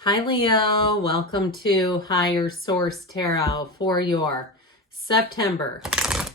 Hi, Leo. Welcome to Higher Source Tarot for your September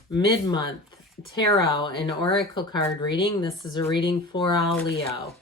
mid-month tarot and oracle card reading. This is a reading for all Leo.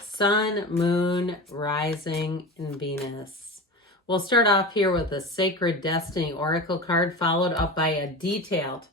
Sun, Moon, Rising, and Venus. We'll start off here with a Sacred Destiny oracle card, followed up by a detailed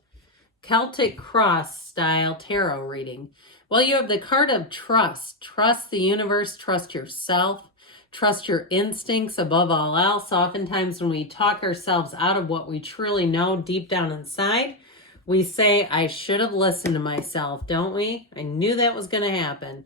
Celtic Cross style tarot reading. Well, you have the card of trust. Trust the universe, trust yourself. Trust your instincts above all else. Oftentimes when we talk ourselves out of what we truly know deep down inside, we say, I should have listened to myself, don't we? I knew that was going to happen.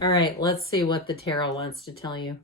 All right, let's see what the tarot wants to tell you.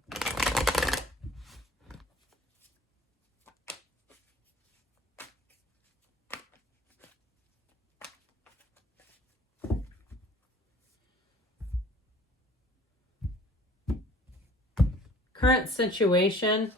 Current situation,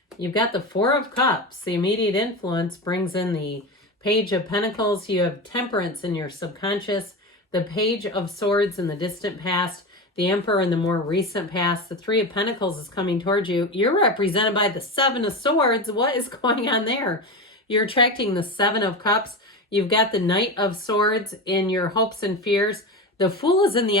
you've got the Four of Cups. The immediate influence brings in the Page of Pentacles. You have Temperance in your subconscious, the Page of Swords in the distant past, the Emperor in the more recent past. The Three of Pentacles is coming towards you. You're represented by the Seven of Swords. What is going on there? You're attracting the Seven of Cups. You've got the Knight of Swords in your hopes and fears. The Fool is in the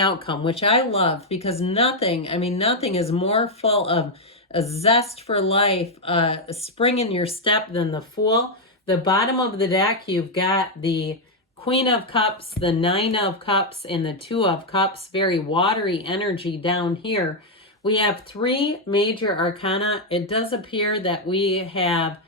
outcome, which I love because nothing is more full of a zest for life, a spring in your step than the Fool. The bottom of the deck, you've got the Queen of Cups, the Nine of Cups, and the Two of Cups. Very watery energy down here. We have three major arcana. It does appear that we have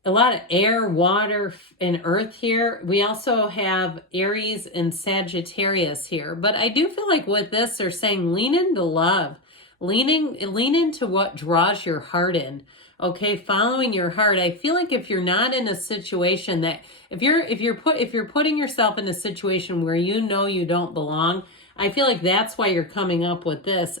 a lot of air, water, and earth here. We also have Aries and Sagittarius here. But I do feel like with this, they're saying lean into love. Lean into what draws your heart in. Okay, following your heart. I feel like if you're not in a situation that if you're putting yourself in a situation where you know you don't belong, I feel like that's why you're coming up with this.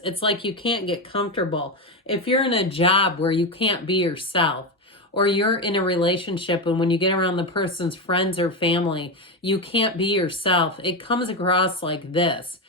It's like you can't get comfortable. If you're in a job where you can't be yourself, or you're in a relationship and when you get around the person's friends or family, you can't be yourself, it comes across like this.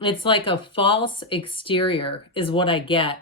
It's like a false exterior is what I get.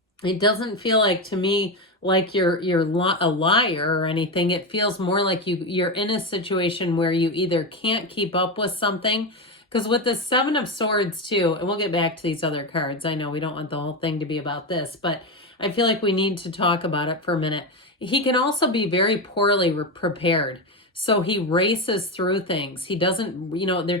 It doesn't feel like to me like you're a liar or anything. It feels more like you're in a situation where you either can't keep up with something, because with the Seven of Swords too, and we'll get back to these other cards. I know we don't want the whole thing to be about this, but I feel like we need to talk about it for a minute. He can also be very poorly prepared. So he races through things. He doesn't, they're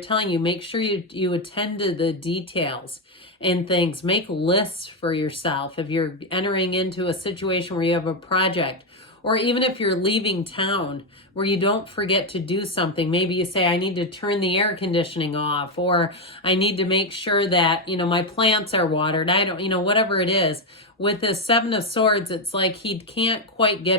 telling you, make sure you attend to the details and things. Make lists for yourself if you're entering into a situation where you have a project, or even if you're leaving town where you don't forget to do something. Maybe you say, I need to turn the air conditioning off, or I need to make sure that, my plants are watered. I don't, whatever it is. With the Seven of Swords, it's like he can't quite get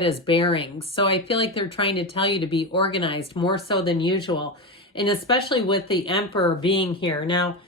his bearings. So I feel like they're trying to tell you to be organized more so than usual. And especially with the Emperor being here. Now,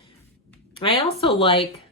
I also like,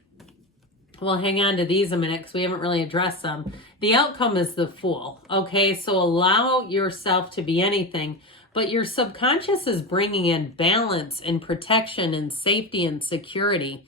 well, hang on to these a minute because we haven't really addressed them. The outcome is the Fool. Okay, so allow yourself to be anything, but your subconscious is bringing in balance and protection and safety and security.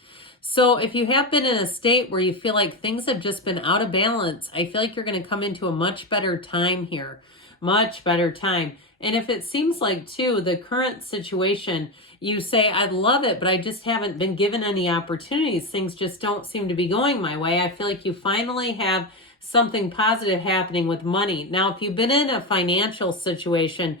So if you have been in a state where you feel like things have just been out of balance, I feel like you're going to come into a much better time here. Much better time. And if it seems like, too, the current situation, you say, I love it, but I just haven't been given any opportunities. Things just don't seem to be going my way. I feel like you finally have something positive happening with money. Now, if you've been in a financial situation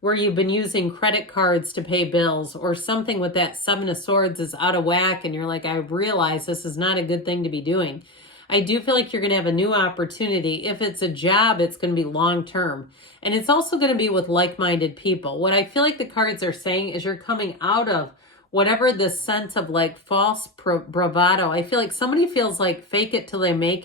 where you've been using credit cards to pay bills, or something with that Seven of Swords is out of whack and you're like, I realize this is not a good thing to be doing, I do feel like you're going to have a new opportunity. If it's a job, it's going to be long-term. And it's also going to be with like-minded people. What I feel like the cards are saying is you're coming out of whatever the sense of like false bravado. I feel like somebody feels like fake it till they make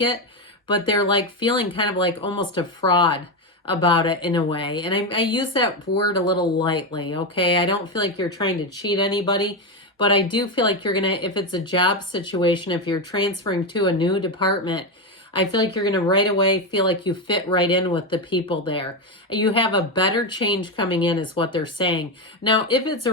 it, but they're like feeling kind of like almost a fraud about it in a way. And I use that word a little lightly, okay? I don't feel like you're trying to cheat anybody, but I do feel like you're going to, if it's a job situation, if you're transferring to a new department, I feel like you're going to right away feel like you fit right in with the people there. You have a better change coming in is what they're saying. Now, if it's a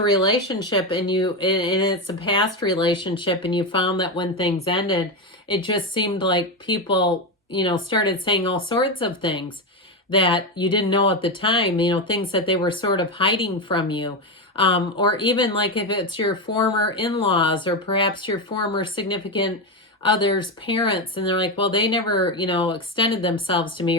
relationship and it's a past relationship and you found that when things ended, it just seemed like people, started saying all sorts of things that you didn't know at the time, things that they were sort of hiding from you. Or even like if it's your former in-laws or perhaps your former significant other's parents, and they're like, well, they never, extended themselves to me,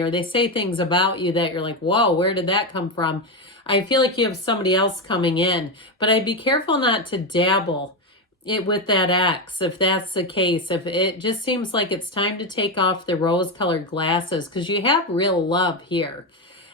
or they say things about you that you're like, whoa, where did that come from? I feel like you have somebody else coming in, but I'd be careful not to dabble it with that ex, if that's the case. If it just seems like it's time to take off the rose-colored glasses, because you have real love here.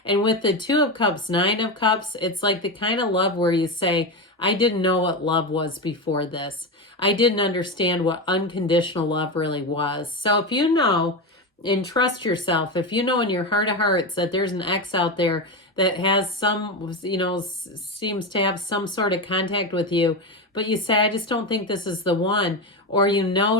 And with the Two of Cups, Nine of Cups, it's like the kind of love where you say, I didn't know what love was before this. I didn't understand what unconditional love really was. So if you know and trust yourself, if you know in your heart of hearts that there's an ex out there that has some, seems to have some sort of contact with you, but you say, I just don't think this is the one, or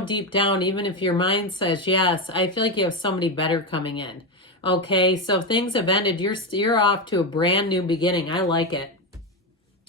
deep down, even if your mind says yes, I feel like you have somebody better coming in. Okay, so if things have ended, you're off to a brand new beginning. I like it.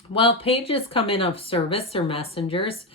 Well, pages come in of service or messengers.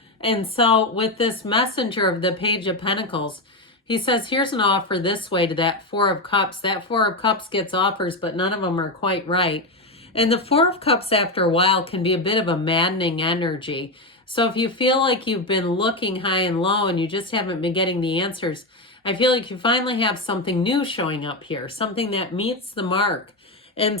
And so with this messenger of the Page of Pentacles, he says, here's an offer this way to that Four of Cups. That Four of Cups gets offers, but none of them are quite right. And the Four of Cups after a while can be a bit of a maddening energy. So if you feel like you've been looking high and low and you just haven't been getting the answers, I feel like you finally have something new showing up here, something that meets the mark. And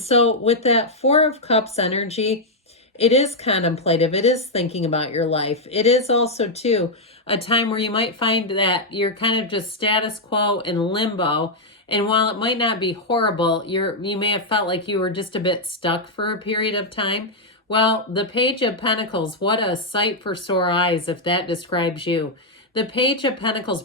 so with that Four of Cups energy, it is contemplative. It is thinking about your life. It is also, too, a time where you might find that you're kind of just status quo in limbo. And while it might not be horrible, you may have felt like you were just a bit stuck for a period of time. Well, the Page of Pentacles, what a sight for sore eyes if that describes you. The Page of Pentacles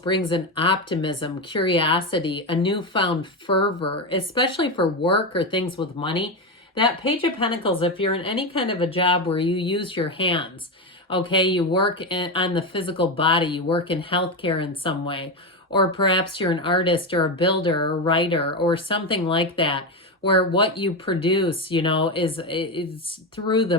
brings an optimism, curiosity, a newfound fervor, especially for work or things with money. That Page of Pentacles, if you're in any kind of a job where you use your hands, okay, you work on the physical body, you work in healthcare in some way, or perhaps you're an artist or a builder or a writer or something like that, where what you produce, is through the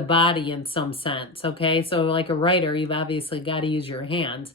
body in some sense, okay? So like a writer, you've obviously got to use your hands.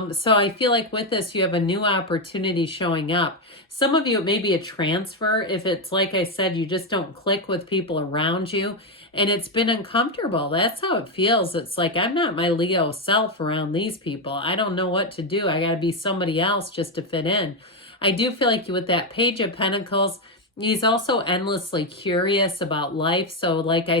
So I feel like with this, you have a new opportunity showing up. Some of you, it may be a transfer. If it's, like I said, you just don't click with people around you and it's been uncomfortable. That's how it feels. It's like, I'm not my Leo self around these people. I don't know what to do. I got to be somebody else just to fit in. I do feel like with that Page of Pentacles, he's also endlessly curious about life. So like I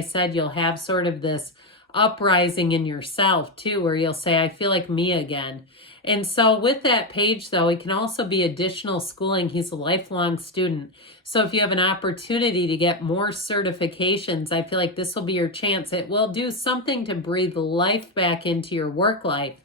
said, you'll have sort of this uprising in yourself too, where you'll say, I feel like me again. And so with that page though, it can also be additional schooling. He's a lifelong student. So if you have an opportunity to get more certifications, I feel like this will be your chance. It will do something to breathe life back into your work life.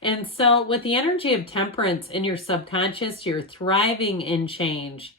And so with the energy of Temperance in your subconscious, you're thriving in change.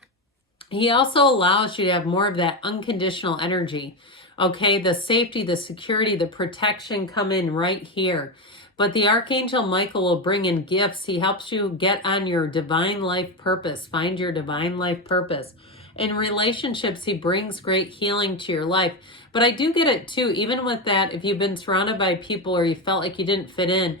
He also allows you to have more of that unconditional energy. Okay, the safety, the security, the protection come in right here. But the Archangel Michael will bring in gifts. He helps you get on your divine life purpose, find your divine life purpose. In relationships, he brings great healing to your life. But I do get it too, even with that, if you've been surrounded by people or you felt like you didn't fit in,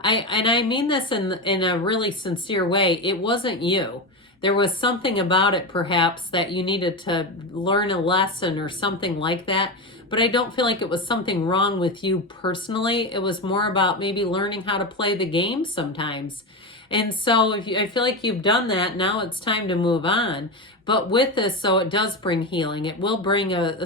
I mean this in a really sincere way, it wasn't you. There was something about it perhaps that you needed to learn a lesson or something like that. But I don't feel like it was something wrong with you personally. It was more about maybe learning how to play the game sometimes. And so I feel like you've done that. Now it's time to move on. But with this, so it does bring healing. It will bring a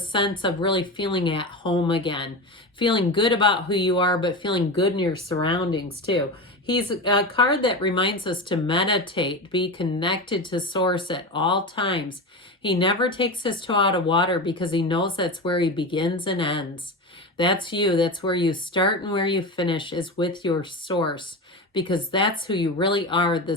sense of really feeling at home again. Feeling good about who you are, but feeling good in your surroundings too. He's a card that reminds us to meditate, be connected to Source at all times. He never takes his toe out of water because he knows that's where he begins and ends. That's you. That's where you start and where you finish is with your Source, because that's who you really are. The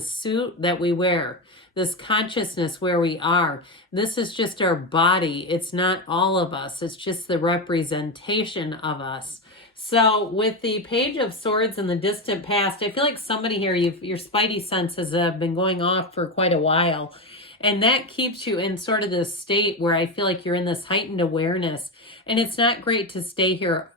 suit that we wear, this consciousness where we are, this is just our body. It's not all of us. It's just the representation of us. So with the Page of Swords in the distant past, I feel like somebody here, your spidey senses have been going off for quite a while. And that keeps you in sort of this state where I feel like you're in this heightened awareness. And it's not great to stay here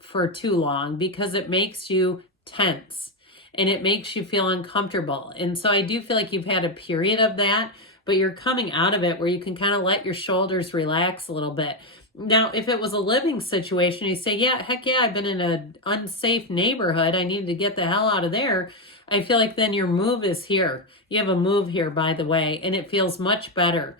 for too long because it makes you tense and it makes you feel uncomfortable. And so I do feel like you've had a period of that, but you're coming out of it where you can kind of let your shoulders relax a little bit. Now, if it was a living situation, you say, yeah, heck yeah, I've been in an unsafe neighborhood. I needed to get the hell out of there. I feel like then your move is here. You have a move here, by the way, and it feels much better.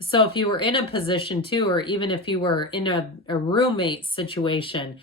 So if you were in a position too, or even if you were in a roommate situation,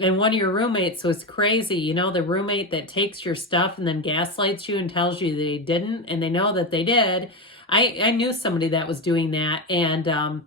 and one of your roommates was crazy, you know, the roommate that takes your stuff and then gaslights you and tells you they didn't, and they know that they did. I knew somebody that was doing that, and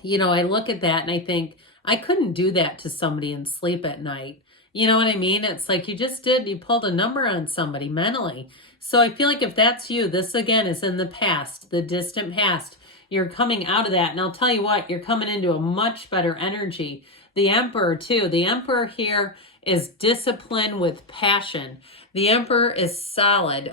you know, I look at that and I think, I couldn't do that to somebody and sleep at night. You know what I mean? It's like you pulled a number on somebody mentally. So I feel like if that's you, this again is in the past, the distant past. You're coming out of that. And I'll tell you what, you're coming into a much better energy. The Emperor too. The Emperor here is discipline with passion. The Emperor is solid.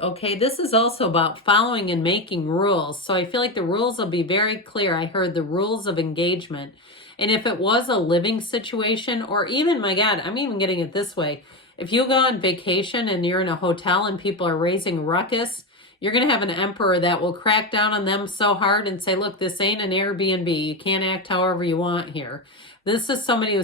Okay, this is also about following and making rules. So I feel like the rules will be very clear. I heard the rules of engagement. And if it was a living situation, or even, my God, I'm even getting it this way. If you go on vacation and you're in a hotel and people are raising ruckus, you're going to have an Emperor that will crack down on them so hard and say, look, this ain't an Airbnb. You can't act however you want here. This is somebody who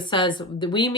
says, we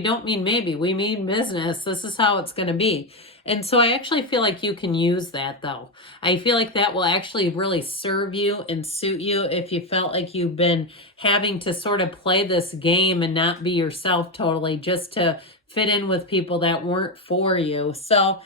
don't mean maybe, we mean business. This is how it's going to be. And so I actually feel like you can use that though. I feel like that will actually really serve you and suit you if you felt like you've been having to sort of play this game and not be yourself totally just to fit in with people that weren't for you. So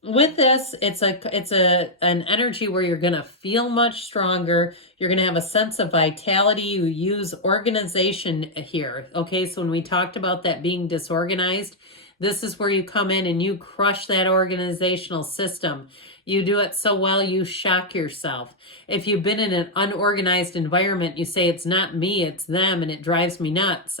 with this, it's an energy where you're going to feel much stronger. You're going to have a sense of vitality. You use organization here. Okay, so when we talked about that being disorganized, this is where you come in and you crush that organizational system. You do it so well, you shock yourself. If you've been in an unorganized environment, you say, it's not me, it's them, and it drives me nuts.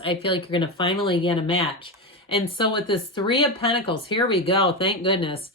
I feel like you're going to finally get a match. And so with this Three of Pentacles, here we go. Thank goodness.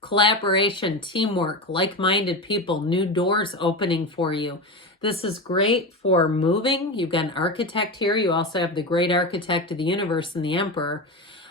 Collaboration, teamwork, like-minded people, new doors opening for you. This is great for moving. You've got an architect here. You also have the great architect of the universe and the Emperor.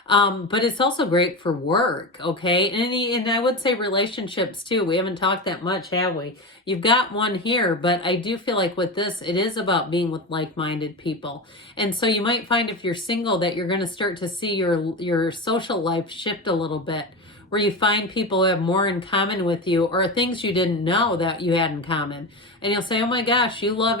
But it's also great for work, okay? And I would say relationships too. We haven't talked that much, have we? You've got one here, but I do feel like with this, it is about being with like-minded people. And so you might find if you're single that you're going to start to see your social life shift a little bit, where you find people who have more in common with you or things you didn't know that you had in common. And you'll say, oh my gosh, you love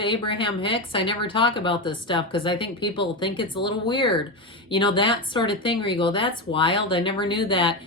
Abraham Hicks. I never talk about this stuff because I think people think it's a little weird. You know, that sort of thing where you go, that's wild. I never knew that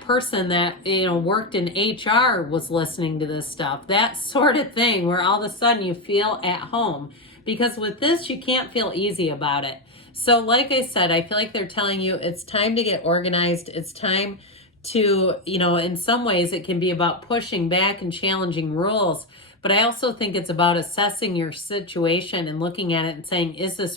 person that, you know, worked in HR was listening to this stuff. That sort of thing where all of a sudden you feel at home. Because with this, you can't feel easy about it. So like I said, I feel like they're telling you it's time to get organized. It's time to, you know, in some ways it can be about pushing back and challenging rules, but I also think it's about assessing your situation and looking at it and saying, is this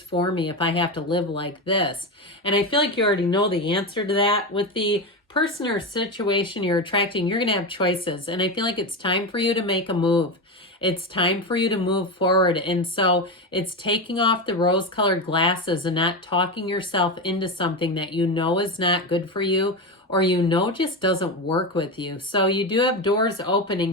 for me if I have to live like this? And I feel like you already know the answer to that. With the person or situation you're attracting, you're going to have choices. And I feel like it's time for you to make a move. It's time for you to move forward. And so it's taking off the rose-colored glasses and not talking yourself into something that you know is not good for you, or you know just doesn't work with you. So you do have doors opening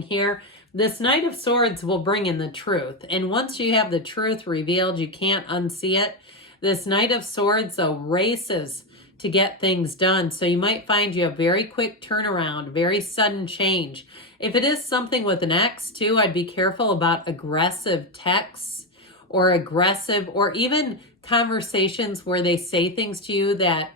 here. This Knight of Swords will bring in the truth. And once you have the truth revealed, you can't unsee it. This Knight of Swords, though, races to get things done. So you might find you have very quick turnaround, very sudden change. If it is something with an X too, I'd be careful about aggressive texts or aggressive or even conversations where they say things to you that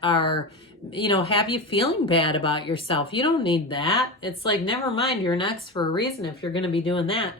are, you know, have you feeling bad about yourself. You don't need that. It's like, never mind, you're next for a reason if you're going to be doing that.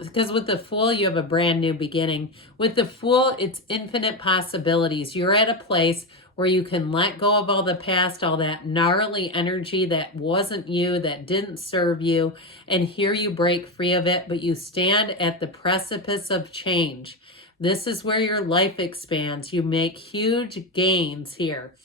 Because with the Fool, you have a brand new beginning. With the Fool, it's infinite possibilities. You're at a place where you can let go of all the past, all that gnarly energy that wasn't you, that didn't serve you, and here you break free of it, but you stand at the precipice of change. This is where your life expands. You make huge gains here.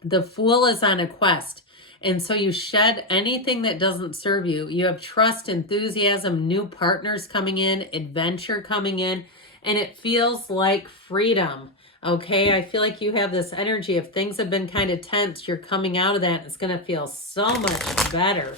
The Fool is on a quest. And so you shed anything that doesn't serve you. You have trust, enthusiasm, new partners coming in, adventure coming in, and it feels like freedom. Okay, I feel like you have this energy. If things have been kind of tense, you're coming out of that. And it's going to feel so much better.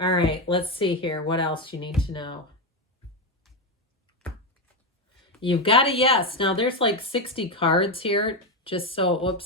All right, let's see here. What else you need to know? You've got a yes. Now there's like 60 cards here. Just so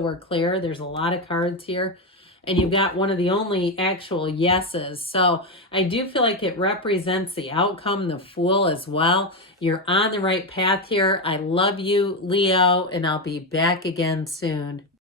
we're clear. There's a lot of cards here. And you've got one of the only actual yeses. So I do feel like it represents the outcome, the Fool as well. You're on the right path here. I love you, Leo, and I'll be back again soon.